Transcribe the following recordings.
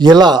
ఇలా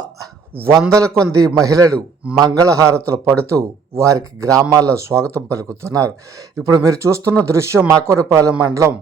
వందల కొద్ది మహిళలు మంగళహారతులు పడుతూ వారికి గ్రామాల్లో స్వాగతం పలుకుతున్నారు. ఇప్పుడు మీరు చూస్తున్న దృశ్యం మాకూరపాలెం మండలం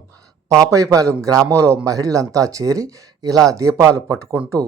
పాపయ్యపాలెం గ్రామంలో మహిళలంతా చేరి ఇలా దీపాలు పట్టుకుంటూ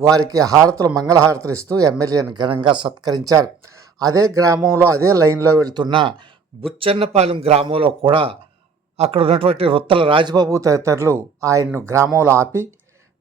వారికి హారతులు మంగళహారతులు ఇస్తూ ఎమ్మెల్యేని ఘనంగా సత్కరించారు. అదే గ్రామంలో అదే లైన్లో వెళ్తున్న బుచ్చన్నపాలెం గ్రామంలో కూడా అక్కడ ఉన్నటువంటి రుత్తల రాజబాబు తదితరులు ఆయన్ను గ్రామంలో ఆపి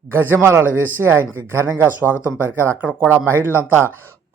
గజమాలలు వేసి ఆయనకి ఘనంగా స్వాగతం పలికారు. అక్కడ కూడా మహిళలంతా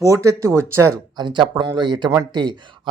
పోటెత్తి వచ్చారు అని చెప్పడంలో ఎటువంటి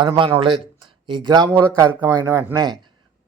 అనుమానం లేదు. ఈ గ్రామంలో కార్యక్రమం అయిన వెంటనే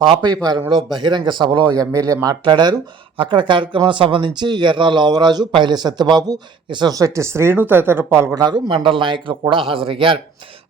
పాపయ్యపాలెంలో బహిరంగ సభలో ఎమ్మెల్యే మాట్లాడారు. అక్కడ కార్యక్రమానికి సంబంధించి ఎర్ర లోవరాజు, పైలే సత్యబాబు, ఇసంశెట్టి శ్రీను తదితరులు పాల్గొన్నారు. మండల నాయకులు కూడా హాజరయ్యారు.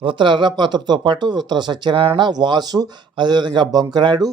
రుత్తల ఎర్రపాత్రతో పాటు రుత్తల సత్యనారాయణ, వాసు, అదేవిధంగా బంకునాయుడు,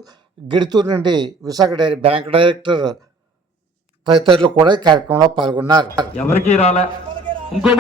గిడుతూరు నుండి విశాఖ డైరీ బ్యాంక్ డైరెక్టర్ తదితరులు కూడా ఈ కార్యక్రమంలో పాల్గొన్నారు. ఎవరికి రాలే ఇంకో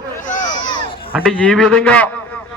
అంటే ఈ విధంగా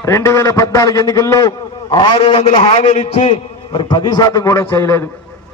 2014 ఎన్నికల్లో 600 హామీలు ఇచ్చి మరి 10% కూడా చేయలేదు.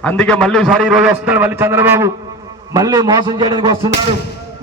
అందుకే మళ్ళీ ఈసారి ఈరోజు వస్తున్నాడు మళ్ళీ చంద్రబాబు, మళ్ళీ మోసం చేయడానికి వస్తున్నారు.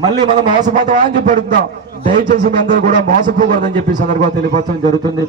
మళ్ళీ మనం మోసపోతామా అని చెప్పి అడుగుతాం. దయచేసి మీ అందరూ కూడా మోసపోకూడదని చెప్పి సందర్భంగా తెలియపరచడం జరుగుతుంది.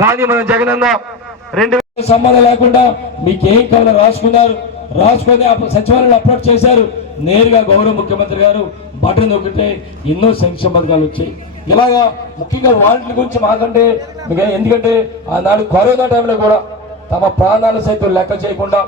కానీ మన జగనన్న 2000 సంబంధం లేకుండా మీకేం కావాలో రాసుకొని సచివాలయంలో అప్లోడ్ చేశారు. నేరుగా గౌరవ ముఖ్యమంత్రి గారు బటన్ నొక్కితే ఎన్నో సంక్షేమ పథకాలు వచ్చాయి. ఇలాగా ముఖ్యంగా వాలంటీర్ల గురించి మాకంటే ఎందుకంటే ఆనాడు కరోనా టైంలో కూడా తమ ప్రాణాలు సైతం లెక్క చేయకుండా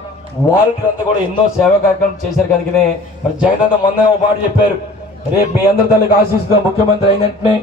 వాలంటీర్ అంతా కూడా ఎన్నో సేవా కార్యక్రమం చేశారు. కనుకనే మరి జగనన్న మొన్న ఒక మాట చెప్పారు, రేపు మీ అందరి తల్లికి ఆశిస్తున్న ముఖ్యమంత్రి అయినట్టునే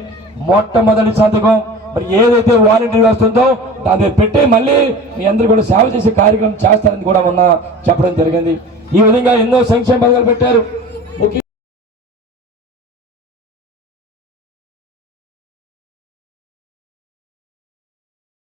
మొట్టమొదటి సంతకం మరి ఏదైతే వాలంటీర్ వస్తుందో దాన్ని పెట్టి మళ్ళీ మీ అందరూ కూడా సేవ చేసే కార్యక్రమం చేస్తారని కూడా మొన్న చెప్పడం జరిగింది. ఈ విధంగా ఎన్నో సంక్షేమ పథకాలు పెట్టారు.